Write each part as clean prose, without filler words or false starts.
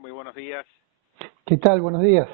Muy buenos días. ¿Qué tal? Buenos días.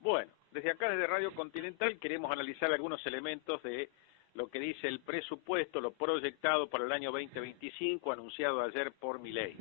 Bueno, desde acá, desde Radio Continental, queremos analizar algunos elementos de lo que dice el presupuesto, lo proyectado para el año 2025, anunciado ayer por Milei.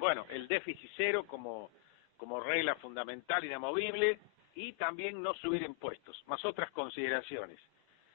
Bueno, el déficit cero como regla fundamental, inamovible, y también no subir impuestos, más otras consideraciones.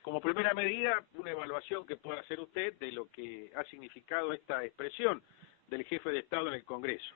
Como primera medida, una evaluación que pueda hacer usted de lo que ha significado esta expresión del jefe de Estado en el Congreso.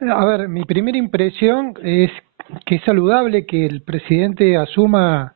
A ver, mi primera impresión es que es saludable que el presidente asuma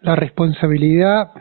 la responsabilidad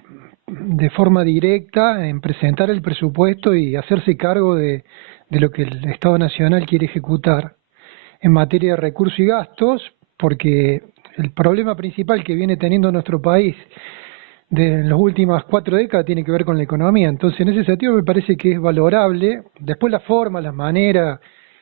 de forma directa en presentar el presupuesto y hacerse cargo de lo que el Estado Nacional quiere ejecutar en materia de recursos y gastos, porque el problema principal que viene teniendo nuestro país de las últimas 4 décadas tiene que ver con la economía. Entonces, en ese sentido me parece que es valorable. Después la forma, la manera,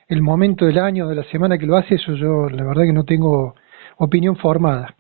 el momento del año, de la semana que lo hace, eso yo la verdad que no tengo opinión formada.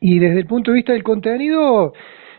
Y desde el punto de vista del contenido,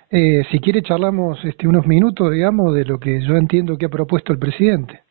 si quiere charlamos unos minutos, digamos, de lo que yo entiendo que ha propuesto el presidente.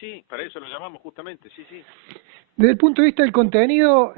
Sí, para eso lo llamamos justamente, sí. Desde el punto de vista del contenido,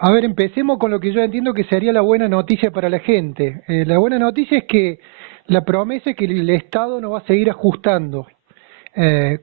a ver, empecemos con lo que yo entiendo que sería la buena noticia para la gente. La buena noticia es que la promesa es que el Estado no va a seguir ajustando,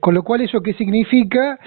con lo cual ¿eso qué significa?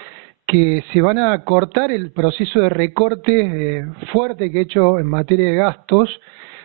Que se van a cortar el proceso de recorte fuerte que ha hecho en materia de gastos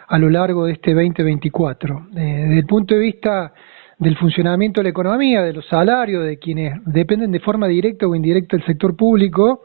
a lo largo de este 2024. Desde el punto de vista del funcionamiento de la economía, de los salarios, de quienes dependen de forma directa o indirecta del sector público,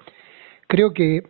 creo que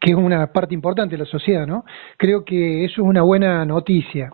es una parte importante de la sociedad, ¿no? Creo que eso es una buena noticia.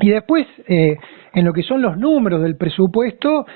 Y después, en lo que son los números del presupuesto,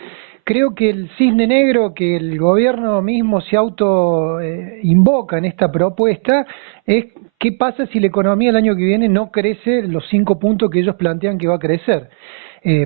creo que el cisne negro que el gobierno mismo se auto invoca en esta propuesta es qué pasa si la economía el año que viene no crece los 5 puntos que ellos plantean que va a crecer.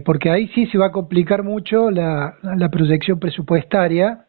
Porque ahí sí se va a complicar mucho la proyección presupuestaria,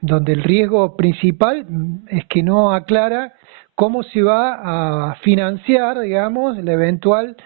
donde el riesgo principal es que no aclara cómo se va a financiar, digamos, la eventual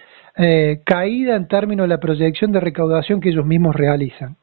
caída en términos de la proyección de recaudación que ellos mismos realizan.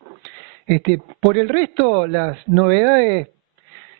Por el resto, las novedades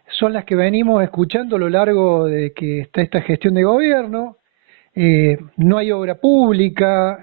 son las que venimos escuchando a lo largo de que está esta gestión de gobierno. No hay obra pública,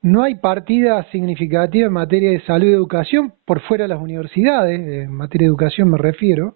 no hay partida significativa en materia de salud y educación por fuera de las universidades, en materia de educación me refiero,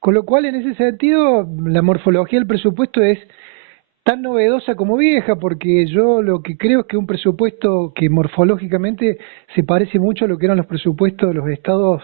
con lo cual en ese sentido la morfología del presupuesto es tan novedosa como vieja, porque yo lo que creo es que un presupuesto que morfológicamente se parece mucho a lo que eran los presupuestos de los estados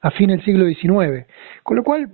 a fin del siglo XIX. Con lo cual,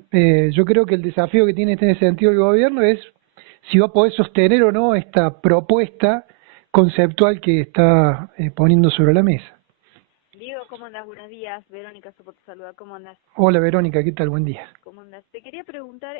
yo creo que el desafío que tiene en ese sentido el gobierno es si va a poder sostener o no esta propuesta conceptual que está poniendo sobre la mesa. Diego, ¿cómo andas? Buenos días. Verónica Sopo te saluda. ¿Cómo andas? Hola Verónica, ¿qué tal? Buen día. ¿Cómo andas? Te quería preguntar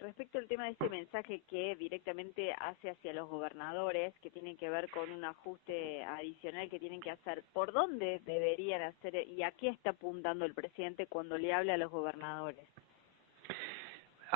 respecto al tema de este mensaje que directamente hace hacia los gobernadores, que tiene que ver con un ajuste adicional que tienen que hacer. ¿Por dónde deberían hacer y a qué está apuntando el presidente cuando le habla a los gobernadores?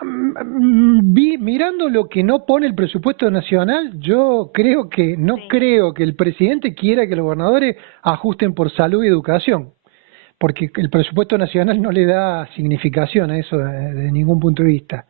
Mirando lo que no pone el presupuesto nacional, yo creo que creo que el presidente quiera que los gobernadores ajusten por salud y educación, porque el presupuesto nacional no le da significación a eso de ningún punto de vista.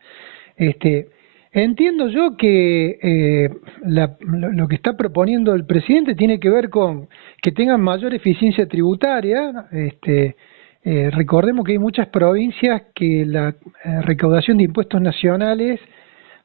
Entiendo yo que lo que está proponiendo el presidente tiene que ver con que tengan mayor eficiencia tributaria. Recordemos que hay muchas provincias que la recaudación de impuestos nacionales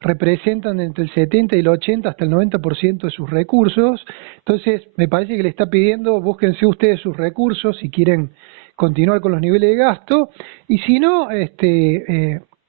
representan entre el 70 y el 80 hasta el 90% de sus recursos. Entonces, me parece que le está pidiendo, búsquense ustedes sus recursos si quieren continuar con los niveles de gasto, y si no,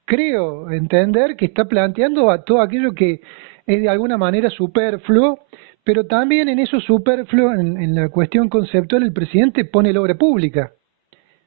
creo entender que está planteando a todo aquello que es de alguna manera superfluo, pero también en eso superfluo, en la cuestión conceptual, el presidente pone la obra pública.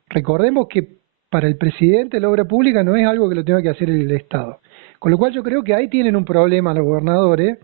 Recordemos que para el presidente la obra pública no es algo que lo tenga que hacer el Estado. Con lo cual yo creo que ahí tienen un problema los gobernadores,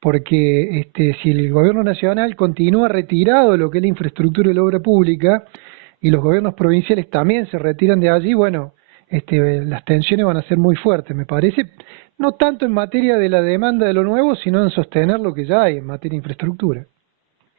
porque si el gobierno nacional continúa retirado de lo que es la infraestructura y la obra pública, y los gobiernos provinciales también se retiran de allí, bueno, las tensiones van a ser muy fuertes, me parece, no tanto en materia de la demanda de lo nuevo, sino en sostener lo que ya hay en materia de infraestructura.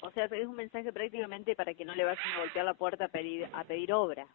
O sea, es un mensaje prácticamente para que no le vayan a golpear la puerta a pedir obra.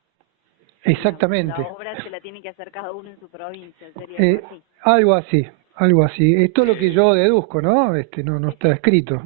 Exactamente. La obra se la tiene que hacer cada uno en su provincia, sería algo así. Algo así. Esto es lo que yo deduzco, ¿no? No está escrito.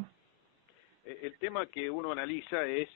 El tema que uno analiza es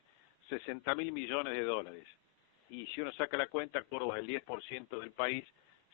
60.000 millones de dólares. Y si uno saca la cuenta, Córdoba es el 10% del país,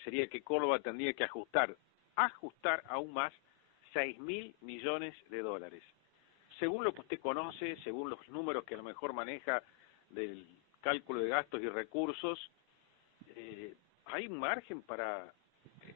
sería que Córdoba tendría que ajustar aún más 6.000 millones de dólares. Según lo que usted conoce, según los números que a lo mejor maneja del cálculo de gastos y recursos, ¿hay un margen para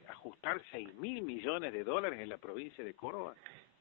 ajustar 6.000 millones de dólares en la provincia de Córdoba?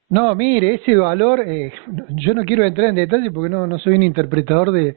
No, mire, ese valor, yo no quiero entrar en detalle porque no soy un interpretador del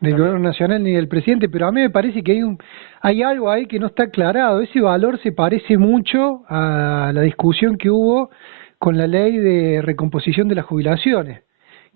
gobierno nacional ni del presidente, pero a mí me parece que hay algo ahí que no está aclarado. Ese valor se parece mucho a la discusión que hubo con la ley de recomposición de las jubilaciones,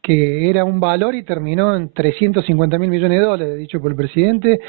que era un valor y terminó en 350.000 millones de dólares, dicho por el presidente,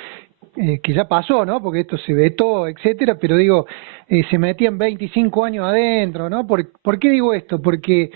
que ya pasó, ¿no? Porque esto se vetó, etcétera, pero digo, se metían 25 años adentro, ¿no? ¿Por qué digo esto? Porque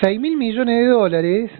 6.000 millones de dólares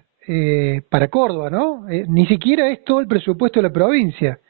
para Córdoba, ¿no? Ni siquiera es todo el presupuesto de la provincia.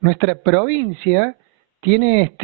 Nuestra provincia tiene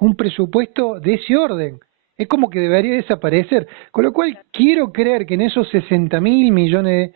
un presupuesto de ese orden. Es como que debería desaparecer. Con lo cual, quiero creer que en esos 60.000 millones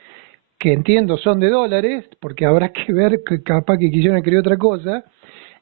que entiendo son de dólares, porque habrá que ver que capaz que quisieron creer otra cosa,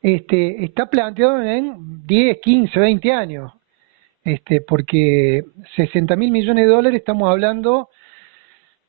está planteado en 10, 15, 20 años, porque 60.000 millones de dólares estamos hablando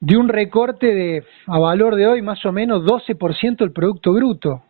de un recorte a valor de hoy más o menos 12% del Producto Bruto,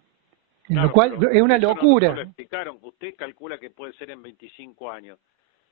Claro, lo cual es una locura. No lo explicaron. Usted calcula que puede ser en 25 años.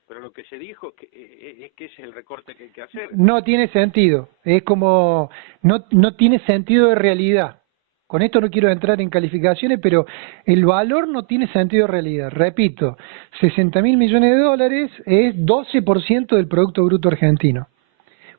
Pero lo que se dijo es que ese es el recorte que hay que hacer. No tiene sentido, es como, no tiene sentido de realidad. Con esto no quiero entrar en calificaciones, pero el valor no tiene sentido de realidad. Repito, 60.000 millones de dólares es 12% del Producto Bruto Argentino.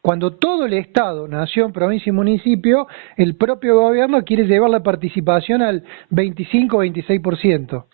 Cuando todo el Estado, nación, provincia y municipio, el propio gobierno quiere llevar la participación al 25 o 26%.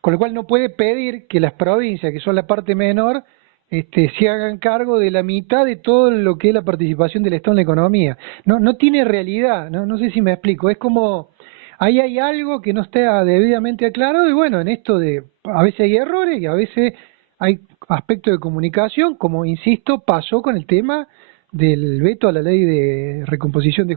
Con lo cual no puede pedir que las provincias, que son la parte menor, se hagan cargo de la mitad de todo lo que es la participación del Estado en la economía. No tiene realidad, no sé si me explico. Es como, ahí hay algo que no está debidamente aclarado y bueno, en esto a veces hay errores y a veces hay aspectos de comunicación, como insisto, pasó con el tema del veto a la ley de recomposición de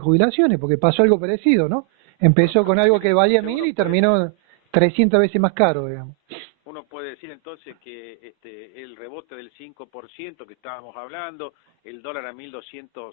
jubilaciones, porque pasó algo parecido, ¿no? Empezó con algo que valía 1.000 y terminó 300 veces más caro, digamos. Uno puede decir entonces que el rebote del 5% que estábamos hablando, el dólar a 1.200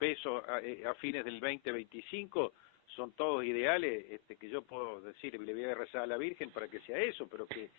pesos a fines del 2025, son todos ideales, que yo puedo decir, le voy a rezar a la Virgen para que sea eso, pero que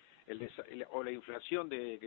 o la inflación del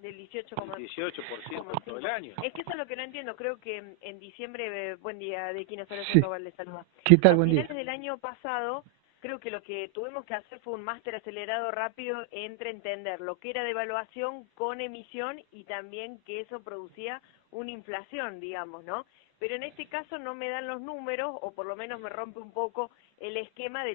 18% todo el año. Es que eso es lo que no entiendo. Creo que en diciembre, buen día, de Quino Sales le saluda. ¿Qué tal? Buen día. A finales del año pasado, creo que lo que tuvimos que hacer fue un máster acelerado rápido entre entender lo que era devaluación con emisión y también que eso producía una inflación, digamos, ¿no? Pero en este caso no me dan los números, o por lo menos me rompe un poco el esquema de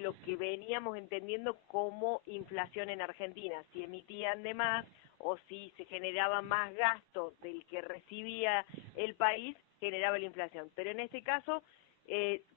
lo que veníamos entendiendo como inflación en Argentina, si emitían de más o si se generaba más gasto del que recibía el país, generaba la inflación. Pero en este caso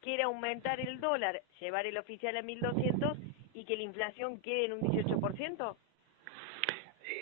quiere aumentar el dólar, llevar el oficial a 1.200 y que la inflación quede en un 18%.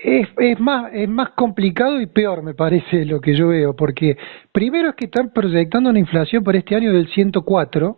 Es más complicado y peor, me parece, lo que yo veo, porque primero es que están proyectando una inflación para este año del 104,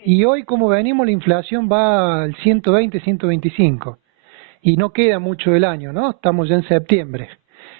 y hoy como venimos la inflación va al 120, 125, y no queda mucho del año, ¿no? Estamos ya en septiembre.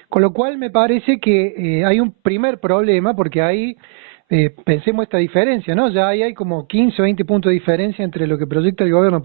Con lo cual me parece que hay un primer problema, porque ahí pensemos esta diferencia, ¿no? Ya hay como 15 o 20 puntos de diferencia entre lo que proyecta el gobierno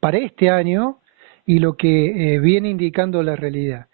para este año y lo que viene indicando la realidad.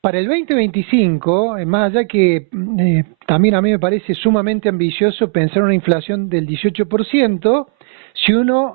Para el 2025, más allá que también a mí me parece sumamente ambicioso pensar una inflación del 18%, si uno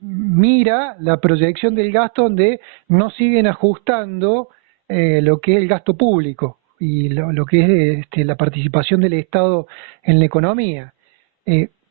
mira la proyección del gasto donde no siguen ajustando lo que es el gasto público y lo que es la participación del Estado en la economía.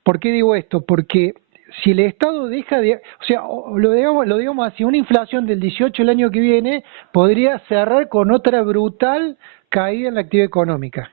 ¿Por qué digo esto? Porque si el Estado deja de, o sea, lo digamos así, una inflación del 18 el año que viene podría cerrar con otra brutal caída en la actividad económica.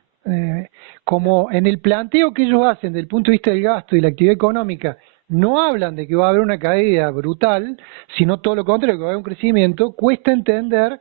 Como en el planteo que ellos hacen desde el punto de vista del gasto y la actividad económica no hablan de que va a haber una caída brutal, sino todo lo contrario, que va a haber un crecimiento, cuesta entender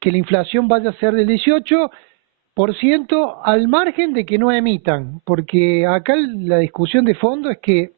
que la inflación vaya a ser del 18% al margen de que no emitan, porque acá la discusión de fondo es que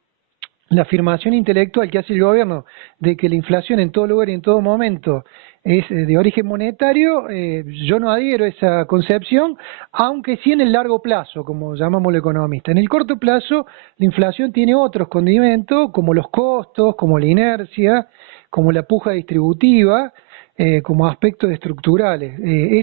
la afirmación intelectual que hace el gobierno de que la inflación en todo lugar y en todo momento es de origen monetario, yo no adhiero a esa concepción, aunque sí en el largo plazo, como llamamos los economistas. En el corto plazo, la inflación tiene otros condimentos, como los costos, como la inercia, como la puja distributiva, como aspectos estructurales.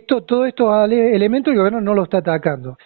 Todos estos elementos el gobierno no lo está atacando.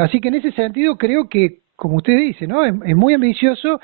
Así que en ese sentido creo que, como usted dice, ¿no? Es muy ambicioso.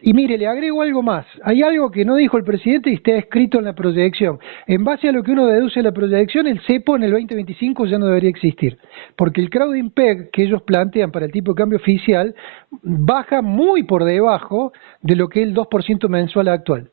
Y mire, le agrego algo más. Hay algo que no dijo el presidente y está escrito en la proyección. En base a lo que uno deduce de la proyección, el cepo en el 2025 ya no debería existir, porque el crowding peg que ellos plantean para el tipo de cambio oficial baja muy por debajo de lo que es el 2% mensual actual.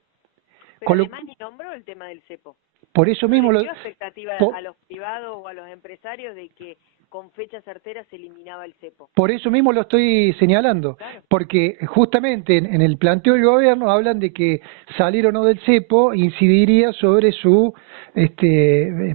Pero además ni nombró el tema del cepo. Por eso mismo ¿No le dio expectativa a los privados o a los empresarios de que con fecha certera se eliminaba el cepo? Por eso mismo lo estoy señalando, claro. Porque justamente en el planteo del gobierno hablan de que salir o no del cepo incidiría sobre su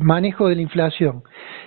manejo de la inflación.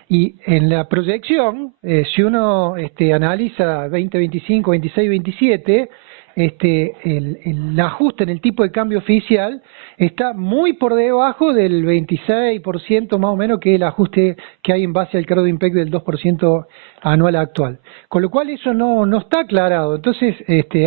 Y en la proyección, si uno analiza 2025, 26, 27, el ajuste en el tipo de cambio oficial está muy por debajo del 26% más o menos, que es el ajuste que hay en base al crowding peg del 2% anual actual. Con lo cual eso no está aclarado. Entonces,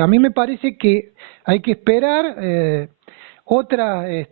a mí me parece que hay que esperar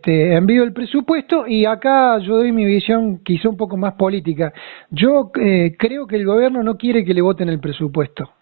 envío del presupuesto, y acá yo doy mi visión quizá un poco más política. Yo creo que el gobierno no quiere que le voten el presupuesto.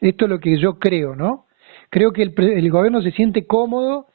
Esto es lo que yo creo, ¿no? Creo que el gobierno se siente cómodo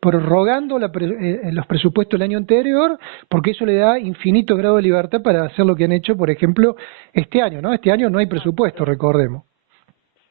prorrogando los presupuestos del año anterior, porque eso le da infinito grado de libertad para hacer lo que han hecho, por ejemplo, este año, ¿no? Este año no hay presupuesto, recordemos.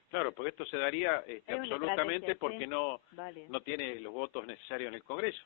Claro, porque esto se daría absolutamente porque no tiene los votos necesarios en el Congreso.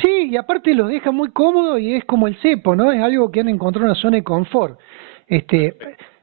Sí, y aparte los deja muy cómodos y es como el cepo, ¿no? Es algo que han encontrado una zona de confort.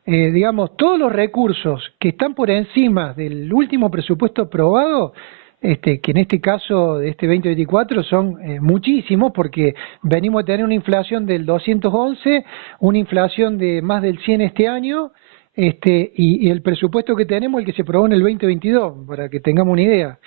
Digamos, todos los recursos que están por encima del último presupuesto aprobado, que en este caso de este 2024 son muchísimos, porque venimos a tener una inflación del 211, una inflación de más del 100 este año, y el presupuesto que tenemos, el que se aprobó en el 2022, para que tengamos una idea.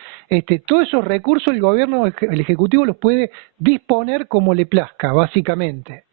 Todos esos recursos el gobierno, el Ejecutivo los puede disponer como le plazca, básicamente.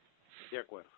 De acuerdo.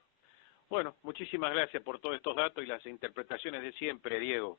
Bueno, muchísimas gracias por todos estos datos y las interpretaciones de siempre, Diego.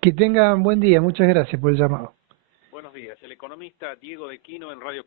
Que tengan buen día, muchas gracias por el llamado. Buenos días, el economista Diego de Quino en Radio